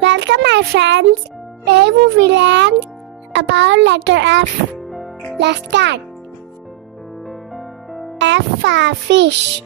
Welcome, my friends. Today we will learn about letter F. Let's start. F for fish.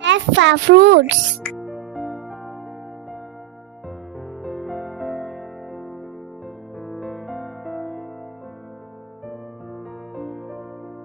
F for fruits.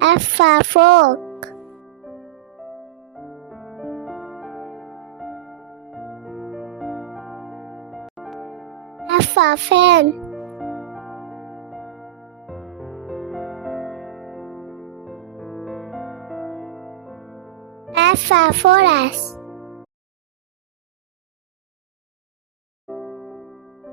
F for fork. F for fan. F for forest.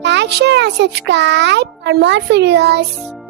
Like, share and subscribe for more videos.